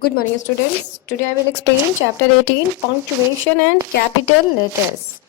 Good morning, students. Today I will explain chapter 18 punctuation and capital letters.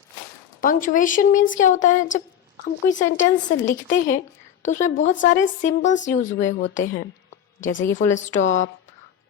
Punctuation means क्या होता है? जब हम कोई सेंटेंस लिखते हैं तो उसमें बहुत सारे सिंबल्स यूज हुए होते हैं, जैसे कि full stop,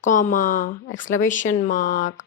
comma, exclamation mark.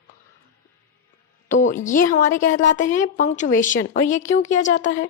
तो ये हमारे कहलाते हैं पंक्चुएशन। और ये क्यों किया जाता है?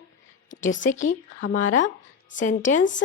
जिससे कि हमारा सेंटेंस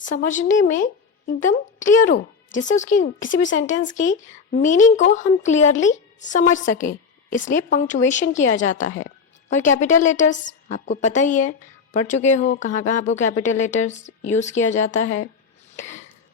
समझने में एकदम क्लियर हो, जिससे उसकी किसी भी सेंटेंस की मीनिंग को हम क्लियरली समझ सकें, इसलिए पंक्चुएशन किया जाता है। और कैपिटल लेटर्स आपको पता ही है, पढ़ चुके हो कहाँ कहाँ पे कैपिटल लेटर्स यूज किया जाता है।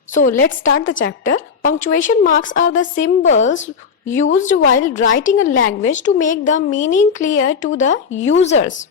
So let's start the chapter. Punctuation marks are the symbols used while writing a language to make the meaning clear to the users.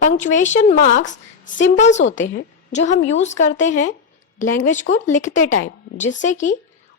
Punctuation marks symbols होते हैं जो हम यूज करते हैं लैंग्वेज को लिखते टाइम, जिससे कि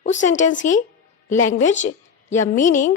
उस सेंटेंस की लैंग्वेज या मीनिंग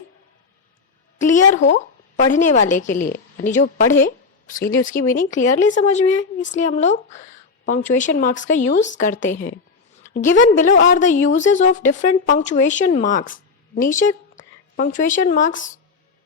क्लियर हो पढ़ने वाले के लिए, यानी जो पढ़े उसके लिए उसकी मीनिंग क्लियरली समझ में आए, इसलिए हम लोग पंक्चुएशन मार्क्स का यूज करते हैं। Given below are the uses of different punctuation marks. नीचे punctuation marks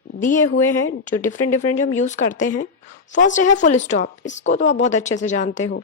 दिए हुए हैं जो डिफरेंट जो हम यूज करते हैं। फर्स्ट है फुल स्टॉप, इसको तो आप बहुत अच्छे से जानते हो।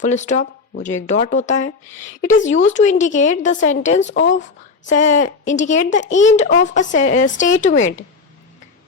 फुल स्टॉप वो जो एक डॉट होता है, it is use to indicate the sentence of indicate the end of a statement.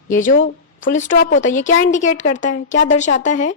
ये जो फुल स्टॉप होता है ये क्या इंडिकेट करता है, क्या दर्शाता है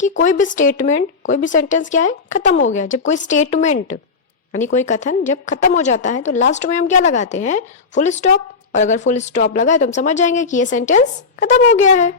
कि कोई भी स्टेटमेंट, कोई भी सेंटेंस क्या है, खत्म हो गया। जब कोई स्टेटमेंट यानी कोई कथन जब खत्म हो जाता है तो लास्ट में हम क्या लगाते हैं, फुल स्टॉप। और अगर फुल स्टॉप लगा है तो हम समझ जाएंगे कि ये सेंटेंस खत्म हो गया है।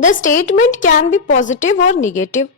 The statement can be positive और निगेटिव।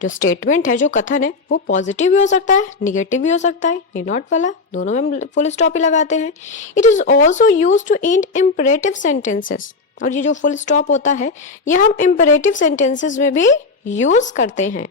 जो स्टेटमेंट है, जो कथन है, वो पॉजिटिव भी हो सकता है, निगेटिव भी हो सकता है। नी नॉट वाला दोनों में हम फुल स्टॉप ही लगाते हैं। It is also use to end imperative sentences. और ये जो फुल स्टॉप होता है ये हम इम्परेटिव सेंटेंसेस में भी यूज करते हैं।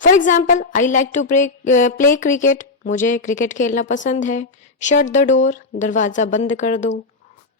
For example, I like to play cricket, मुझे क्रिकेट खेलना पसंद है। शट द डोर, दरवाजा बंद कर दो।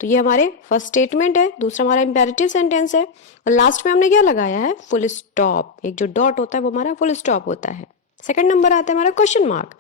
तो ये हमारे फर्स्ट स्टेटमेंट है, दूसरा हमारा इंपेरेटिव सेंटेंस है, और लास्ट में हमने क्या लगाया है, फुल स्टॉप। एक जो डॉट होता है वो हमारा फुल स्टॉप होता है। सेकंड नंबर आता है हमारा क्वेश्चन मार्क।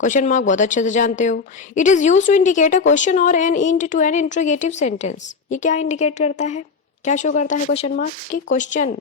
क्वेश्चन मार्क बहुत अच्छे से जानते हो। It is use to indicate a question और an int to an interrogative sentence. ये क्या इंडिकेट करता है, क्या शो करता है क्वेश्चन मार्क की क्वेश्चन,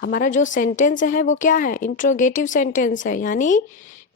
हमारा जो सेंटेंस है वो क्या है, इंट्रोगेटिव सेंटेंस है, यानी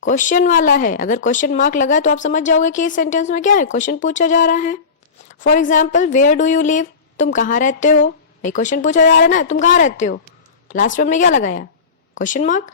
क्वेश्चन वाला है। अगर क्वेश्चन मार्क लगा तो आप समझ जाओगे कि इस सेंटेंस में क्या है, क्वेश्चन पूछा जा रहा है। For example, where do you live, तुम कहाँ रहते हो। भाई क्वेश्चन पूछा जा रहा है ना, तुम कहाँ रहते हो। लास्ट में हमने क्या लगाया, question mark.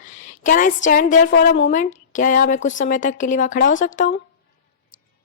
Can I stand there for a moment, क्या यार मैं कुछ समय तक के लिए वहां खड़ा हो सकता हूँ।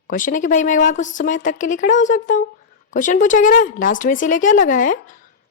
क्वेश्चन है कि भाई मैं वहां कुछ समय तक के लिए खड़ा हो सकता हूँ, क्वेश्चन पूछा गया ना, लास्ट में इसीलिए क्या लगा है,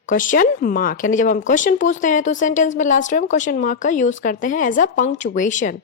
क्वेश्चन मार्क। यानी जब हम क्वेश्चन पूछते हैं तो सेंटेंस में लास्ट में हम क्वेश्चन मार्क का यूज करते हैं as a punctuation.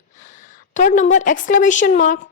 Third number, exclamation mark.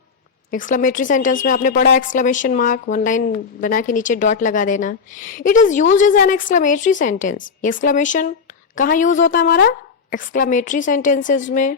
Exclamatory sentence में आपने पढ़ा एक्सक्लेमेशन मार्क, वन लाइन बना के नीचे डॉट लगा देना। It is used as an exclamatory sentence. Exclamation कहाँ यूज होता है हमारा, एक्सक्लेमेटरी सेंटेंसेस में।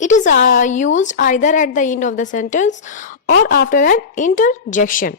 It is used either at the end of the sentence और आफ्टर एन इंटरजेक्शन।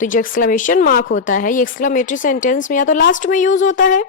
तो जो एक्सक्लेमेशन मार्क होता है ये एक्सक्लेमेटरी सेंटेंस में या तो लास्ट में यूज होता है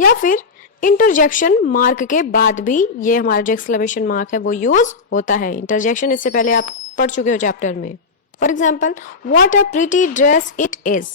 या फिर इंटरजेक्शन मार्क के बाद भी ये हमारा जो एक्सक्लेमेशन मार्क है वो यूज होता है। इंटरजेक्शन इससे पहले आप पढ़ चुके हो चैप्टर में। For example, what a pretty dress it is.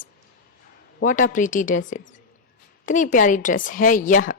What a pretty dress is, इतनी प्यारी ड्रेस है यह।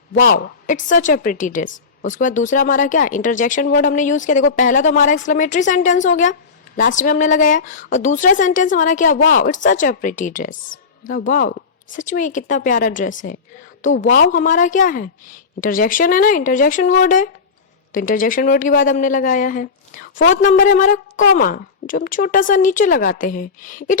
Wow, it's such a pretty dress. उसके बाद दूसरा हमारा क्या, इंटरजेक्शन वर्ड हमने यूज किया। देखो पहला तो हमारा एक्सक्लेमेटरी सेंटेंस हो गया, लास्ट में हमने लगाया, और दूसरा सेंटेंस हमारा क्या, wow it's such a pretty dress. Wow, सच में ये कितना प्यारा ड्रेस है। तो वाओ हमारा क्या है, इंटरजेक्शन है ना, इंटरजेक्शन वर्ड है, तो इंटरजेक्शन वर्ड के बाद हमने लगाया है। फोर्थ नंबर है हमारा कॉमा, जो हम छोटा सा नीचे लगाते हैं। It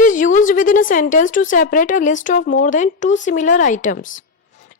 is used within a sentence to separate a list of more than two similar items.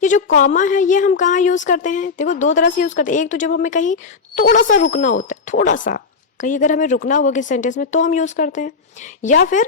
ये जो कॉमा है ये हम कहाँ यूज करते हैं, देखो दो तरह से यूज करते हैं। एक तो जब हमें कहीं थोड़ा सा रुकना होता है, थोड़ा सा कहीं अगर हमें रुकना होगा किस सेंटेंस में तो हम यूज करते हैं, या फिर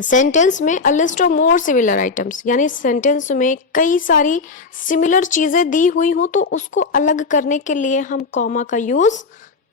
सेंटेंस में अ list of more similar items, यानी सेंटेंस में कई सारी सिमिलर चीजें दी हुई हो तो उसको अलग करने के लिए हम कॉमा का यूज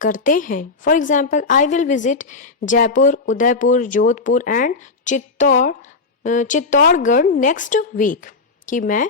करते हैं। For example, I will visit Jaipur, Udaipur, Jodhpur and Chittorgarh next week, कि मैं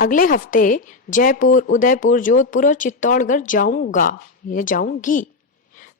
अगले हफ्ते जयपुर, उदयपुर, जोधपुर और चित्तौड़गढ़ जाऊंगा या जाऊंगी।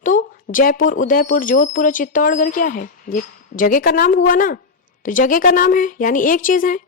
तो जयपुर, उदयपुर, जोधपुर और चित्तौड़गढ़ क्या है, ये जगह का नाम हुआ ना, तो जगह का नाम है यानी एक चीज है।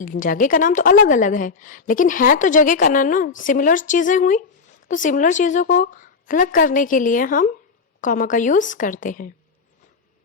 जगह का नाम तो अलग अलग है लेकिन है तो जगह का नाम ना, सिमिलर चीजें हुई। तो सिमिलर चीजों को अलग करने के लिए हम कॉमा का यूज करते हैं।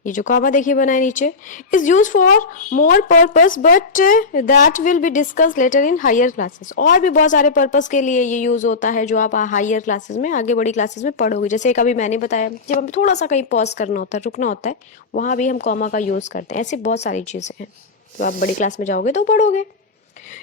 ये जो कॉमा देखिए बना है नीचे, is use for more purpose but that will be discuss later in higher classes. और भी बहुत सारे पर्पस के लिए ये यूज होता है जो आप हायर क्लासेस में, आगे बड़ी क्लासेस में पढ़ोगे। जैसे एक अभी मैंने बताया, जब हमें थोड़ा सा कहीं पॉज करना होता है, रुकना होता है, वहां भी हम कॉमा का यूज करते हैं। ऐसी बहुत सारी चीजें हैं, तो आप बड़ी क्लास में जाओगे तो पढ़ोगे।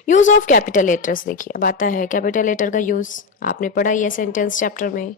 यूज ऑफ कैपिटल लेटर्स देखिए, अब आता है कैपिटल लेटर का यूज, आपने पढ़ा ही है सेंटेंस चैप्टर में।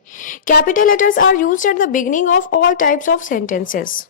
Capital letters are used at the beginning of all types of sentences.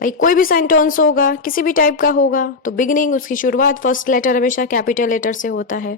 भाई कोई भी सेंटेंस होगा, किसी भी टाइप का होगा, तो बिगिनिंग, उसकी शुरुआत, फर्स्ट लेटर हमेशा कैपिटल लेटर से होता है।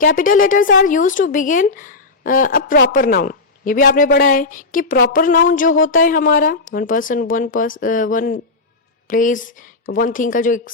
Capital letters are used to begin a proper noun. ये भी आपने पढ़ा है कि प्रॉपर नाउन जो होता है हमारा, one person, one place, one thing का जो एक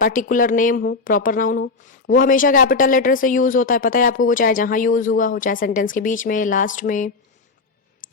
पर्टिकुलर नेम हो, प्रॉपर नाउन हो, वो हमेशा कैपिटल लेटर से यूज होता है। पता है आपको, वो चाहे जहां यूज हुआ हो, चाहे सेंटेंस के बीच में, लास्ट में,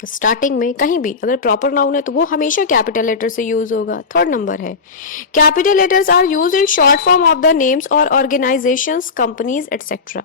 स्टार्टिंग में, कहीं भी अगर प्रॉपर नाउन है तो वो हमेशा कैपिटल लेटर से यूज होगा। थर्ड नंबर है capital letters are used in short form of the names और ऑर्गेनाइजेशंस, कंपनीज एटसेट्रा।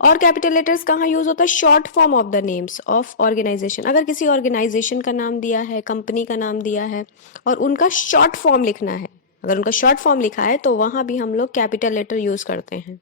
और कैपिटल लेटर्स कहाँ यूज होता है, short form of the names of organisation. अगर किसी ऑर्गेनाइजेशन का नाम दिया है, कंपनी का नाम दिया है और उनका शॉर्ट फॉर्म लिखना है, अगर उनका शॉर्ट फॉर्म लिखा है तो वहां भी हम लोग कैपिटल लेटर यूज करते हैं।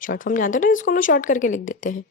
शॉर्ट फॉर्म जानते हो ना, इसको हम लोग शॉर्ट करके लिख देते हैं।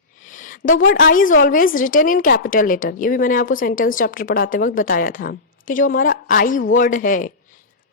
The word I is always written in capital letter. ये भी मैंने आपको सेंटेंस चैप्टर पढ़ाते वक्त बताया था कि जो हमारा आई वर्ड है,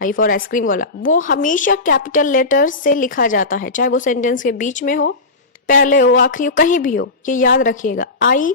आई फॉर आइसक्रीम वाला, वो हमेशा कैपिटल लेटर से लिखा जाता है, चाहे वो सेंटेंस के बीच में हो, पहले हो, आखिरी हो, कहीं भी हो। ये याद रखिएगा, आई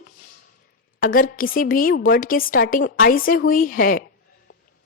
अगर किसी भी वर्ड की स्टार्टिंग आई से हुई है,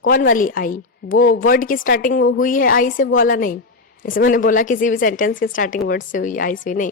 कौन वाली आई, वो वर्ड की स्टार्टिंग वो हुई है आई से, वो वाला नहीं। जैसे मैंने बोला किसी भी सेंटेंस की स्टार्टिंग वर्ड से हुई, आई से नहीं,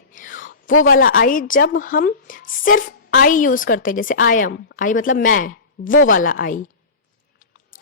वो वाला आई जब हम सिर्फ आई यूज करते हैं, जैसे आई एम, आई मतलब मैं, वो वाला आई।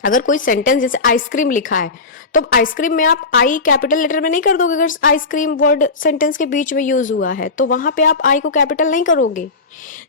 अगर कोई सेंटेंस जैसे आइसक्रीम लिखा है तो आइसक्रीम में आप आई कैपिटल लेटर में नहीं कर दोगे। अगर आइसक्रीम वर्ड सेंटेंस के बीच में यूज हुआ है तो वहां पे आप आई को कैपिटल नहीं करोगे।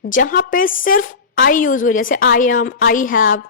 जहां पे सिर्फ आई यूज हुआ, जैसे I am, I have,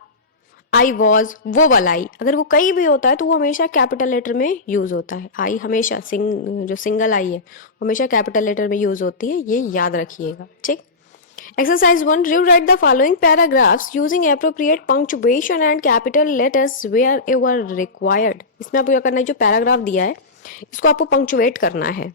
I was, वो वाला आई, अगर वो कहीं भी होता है तो वो हमेशा कैपिटल लेटर में यूज होता है। आई हमेशा जो सिंगल आई है हमेशा कैपिटल लेटर में यूज होती है, ये याद रखिएगा। ठीक। Exercise 1. Rewrite the following paragraphs using appropriate punctuation and capital letters wherever required. इसमें आपको क्या करना है, जो पैराग्राफ दिया है इसको आपको पंक्चुएट करना है,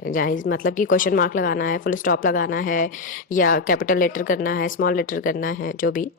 जहाँ मतलब कि क्वेश्चन मार्क लगाना है, फुल स्टॉप लगाना है, या कैपिटल लेटर करना है, स्मॉल लेटर करना है, जो भी,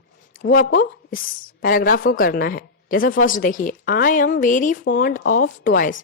वो आपको इस पैराग्राफ को करना है। जैसे फर्स्ट देखिए, I am very fond of toys.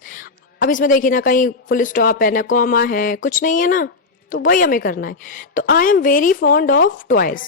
अब इसमें देखिए ना कहीं फुल स्टॉप है, ना कॉमा है, कुछ नहीं है ना, तो वही हमें करना है। तो I am very fond of toys,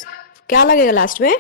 क्या लगेगा लास्ट में,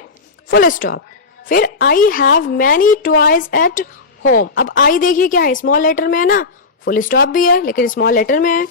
फुल स्टॉप। फिर I have many toys at home. अब आई देखिए क्या है, स्मॉल लेटर में है ना, फुल स्टॉप भी है लेकिन स्मॉल लेटर में है,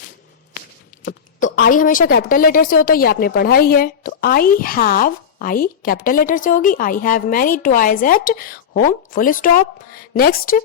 तो आई हमेशा कैपिटल लेटर से होता है, ये आपने पढ़ा ही है। तो I have, I capital letter से होगी, I have many toys at home, full stop. Next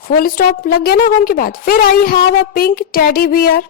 full stop लग गया ना होम के बाद। फिर I have a pink teddy bear,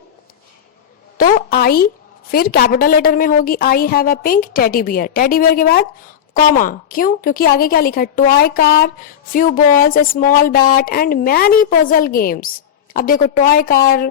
तो आई फिर कैपिटल लेटर में होगी, I have a pink teddy bear. Teddy bear के बाद कॉमा, क्यों, क्योंकि आगे क्या लिखा है, toy car, few balls, a small bat and many puzzle games. अब देखो टॉय कार,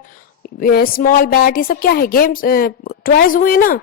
स्मॉल बैट, ये सब क्या है, गेम्स, टॉयज हुए ना,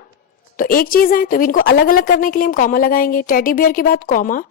तो एक चीज है, तो इनको अलग अलग करने के लिए हम कॉमा लगाएंगे। टेडी बियर के बाद comma,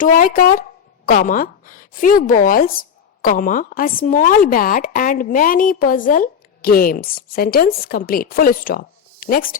toy car, comma, few balls, comma, a small bat and many puzzle games. Sentence complete. Full stop. Next,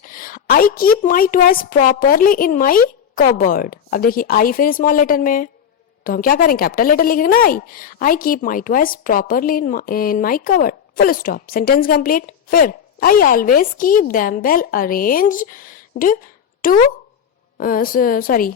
I keep my toys properly in my cupboard. अब देखिए I फिर small letter में है तो हम क्या करें, कैपिटल लेटर लिखेंगे ना I keep my toys properly in my cupboard. Full stop. Sentence complete. फिर I always keep them well arranged to sorry,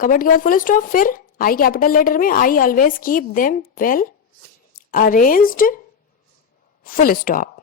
cupboard के बाद full stop, फिर I कैपिटल लेटर में, I always keep them well arranged, full stop,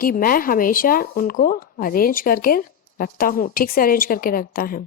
कि मैं हमेशा उनको arrange करके रखता हूँ, ठीक से अरेंज करके रखता हूँ।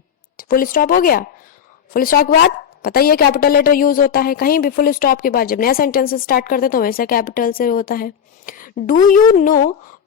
फुल स्टॉप हो गया। फुल स्टॉप के बाद पता ही है कैपिटल लेटर यूज होता है कहीं भी। फुल स्टॉप के बाद जब नया सेंटेंस स्टार्ट करते हैं तो हमेशा कैपिटल से होता है। Do you know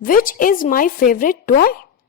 which is my favourite toy.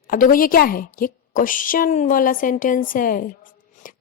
अब देखो ये क्या है, ये क्वेश्चन वाला सेंटेंस है,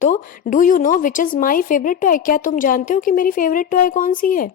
तो do you know which is my favourite toy, क्या तुम जानते हो कि मेरी फेवरेट टॉय कौन सी है,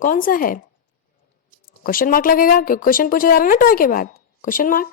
कौन सा है? क्वेश्चन मार्क लगेगा क्योंकि क्वेश्चन पूछा जा रहा है ना टॉय के बाद, question mark.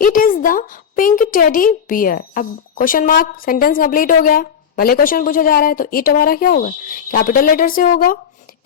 It is the pink teddy beer. अब क्वेश्चन मार्क, सेंटेंस कंप्लीट हो गया, भले क्वेश्चन पूछा जा रहा है तो इट हमारा क्या होगा, कैपिटल लेटर से होगा।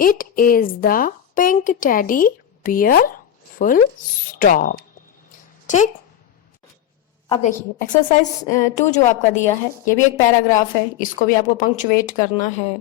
It is the pink teddy beer, full stop. ठीक, अब देखिए एक्सरसाइज 2 जो आपका दिया है, ये भी एक पैराग्राफ है, इसको भी आपको पंक्चुएट करना है।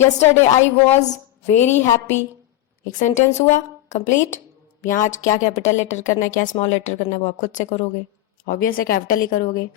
Yesterday I was very happy, एक सेंटेंस हुआ कंप्लीट। यहाँ आज क्या कैपिटल लेटर करना है, क्या स्मॉल लेटर करना है, वो आप खुद से करोगे, ऑब्वियस है कैपिटल ही करोगे।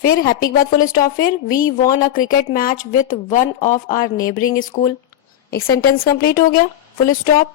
फिर हैप्पी के बाद फुल स्टॉप, फिर we won a cricket match with one of our neighbouring school, एक सेंटेंस कंप्लीट हो गया, full stop.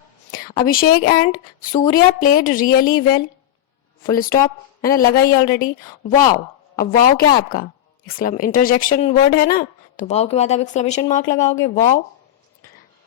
Abhishek and Surya played really well, full stop, है ना, लगा ही ऑलरेडी। वाव, अब वाव क्या है आपका, इंटरजेक्शन वर्ड है ना, तो वाव के बाद आप एक्सक्लेमेशन मार्क लगाओगे, wow.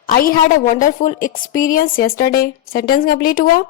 I had a wonderful experience yesterday, sentence complete हुआ,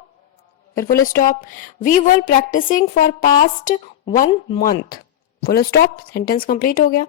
फिर full stop. We were practising for past 1 month, full stop, sentence complete हो गया।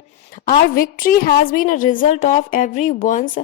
Our victory has been a result of everyone's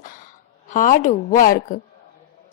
hard work,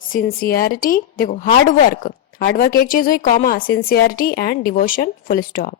sincerity, देखो hard work एक चीज हुई, comma, sincerity and devotion, full stop.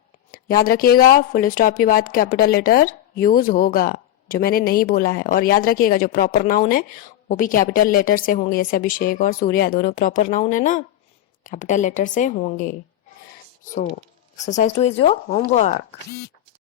याद रखिएगा full stop के बाद कैपिटल लेटर यूज होगा, जो मैंने नहीं बोला है। और याद रखिएगा जो प्रॉपर नाउन है वो भी कैपिटल लेटर से होंगे, जैसे अभिषेक और सूर्या दोनों प्रॉपर नाउन है ना, कैपिटल लेटर से होंगे। So exercise 2 is your homework.